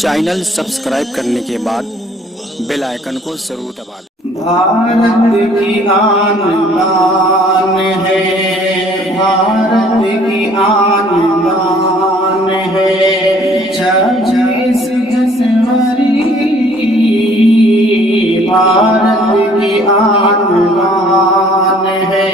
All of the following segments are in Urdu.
چینل سبسکرائب کرنے کے بعد بیل آئیکن کو ضرور دبا دیں۔ بھارت کی آن بان ہے، بھارت کی آن بان ہے، 26 جنوری بھارت کی آن بان ہے،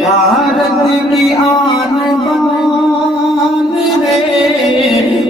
بھارت کی آن بان ہے،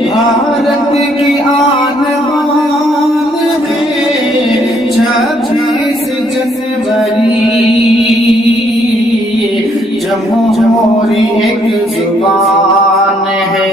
بھارت کی آن بان ہے، 26 جنوری جمہوری ایک زبان ہے،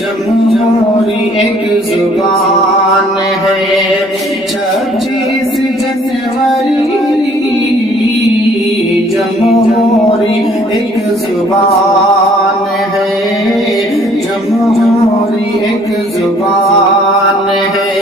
جمہوری ایک زبان ہے، 26 جنوری جمہوری ایک زبان ہے، جمہوری ایک زبان ہے،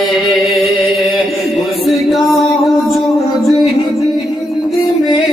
اس کا وجود ہند میں،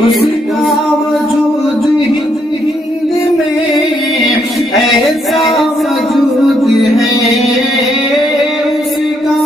اس کا وجود ہند میں ایسا وجود ہے، اس کا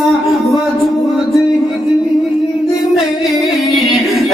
وجود ہند میں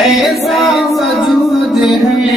ایسا وجود ہے،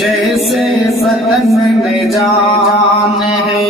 جیسے بدن میں جان ہے،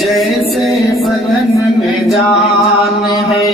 جیسے بدن میں جان ہے،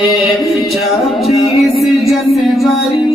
26 جنوری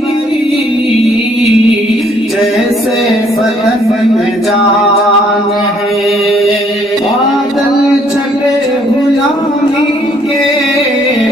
جیسے بدن میں جان ہے، بادل چلے غلامی کے،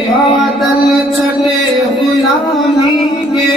بادل چلے غلامی کے،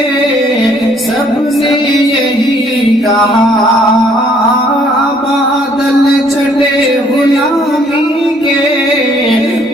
سب نے یہی کہا، بادل چلے غلامی کے،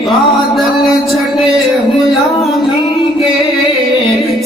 بادل چلے غلامی کے،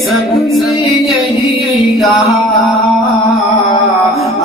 سب نے یہی کہا،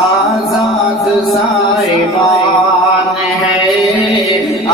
آزاد صاحبان ہے،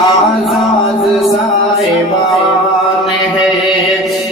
آزاد صاحبان ہے،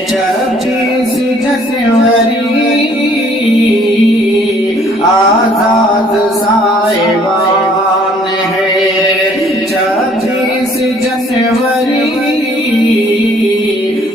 26 جنوری آزاد صاحبان ہے، 26 جنوری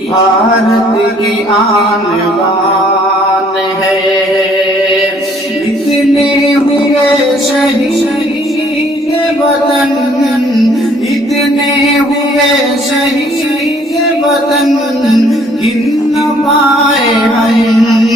بھارت کی آن بان ہے، اتنے ہوئے شہید وطن، اتنے ہوئے شہید وطن، گن نہ پائے ہم،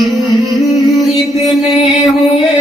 اتنے ہوئے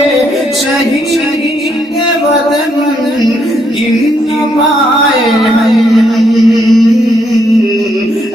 شہید وطن، گن نہ پائے ہم،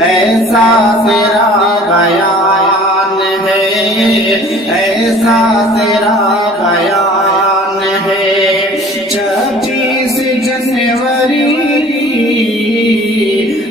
ایسا تیرا بیان ہے، ایسا تیرا بیان ہے، 26 جنوری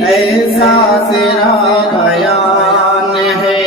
ایسا تیرا بیان ہے،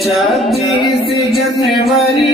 26 جنوری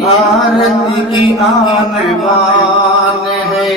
بھارت کی آن بان ہے،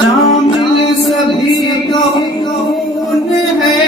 شامل سبھی کون ہے،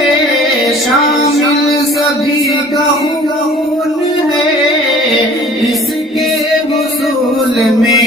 شامل سبھی کون ہے، اس کے حصول میں،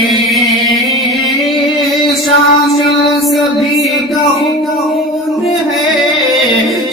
شامل سبھی کون ہے،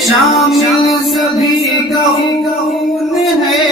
شامل سبھی کون ہے،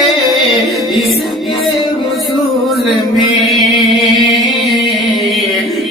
اس کے حصول میں،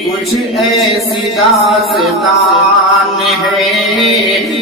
کچھ ایسی داستان ہے،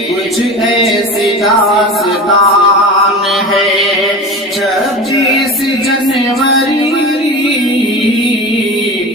کچھ ایسی داستان ہے، 26 جنوری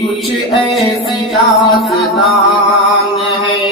کچھ ایسی داستان ہے،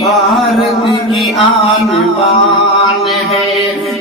بھارت کی آن بان ہے،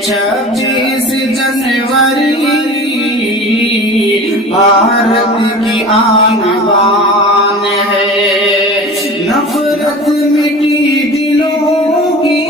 26 جنوری بھارت کی آن بان ہے، نفرت مٹی دلوں کی،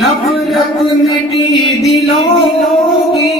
نفرت مٹی دلوں کی،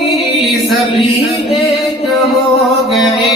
سبھی ایک ہو گئے،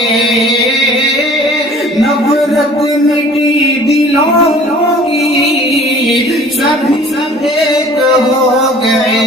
نفرت مٹی دلوں کی، سبھی ایک ہو گئے،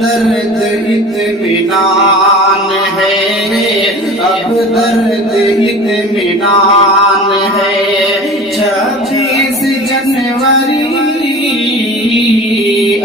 درد اطمینان ہے،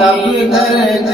اب درد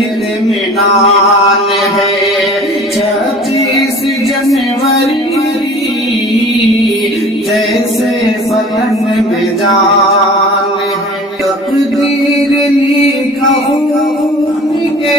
اطمینان ہے 26 جنوری جیسے فتن میں جان ہے تقدیر لکھا ان کے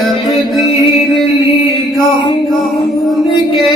تقدیر لکھا ان کے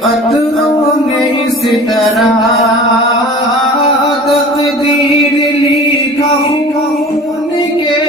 قطروں نے اس طرح تقدیر لکھا ان کے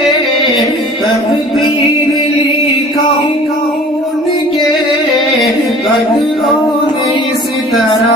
تقدیر لکھا ان کے قطروں نے اس طرح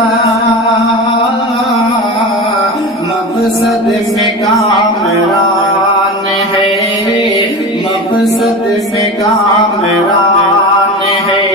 مقصد میں کامران ہے مقصد میں کامران ہے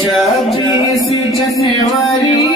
26 جنوری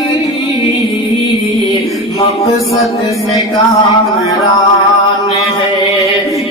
مقصد میں کامران ہے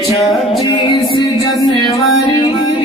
26 جنوری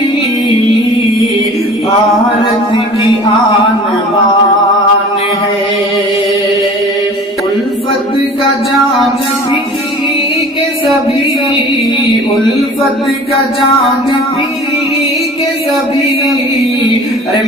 بھارت کی آن بان ہے الفت کا جام پی کے سبھی الفت کا جام پی کے سبھی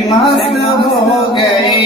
مست ہو گئے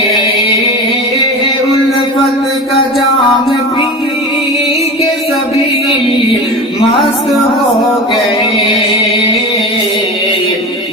الفت کا جام پی کے سبھی مست ہو گئے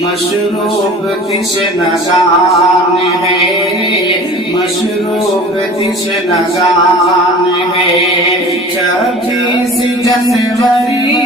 مشروب تشنگان ہے مشروب تشنگان ہے 26 جنوری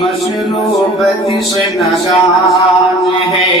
مشروب تشنگان ہے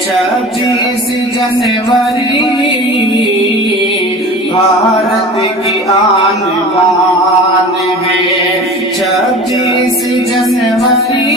26 جنوری بھارت کی آن بان ہے 26 جنوری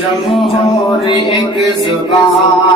جمہور ایک زبان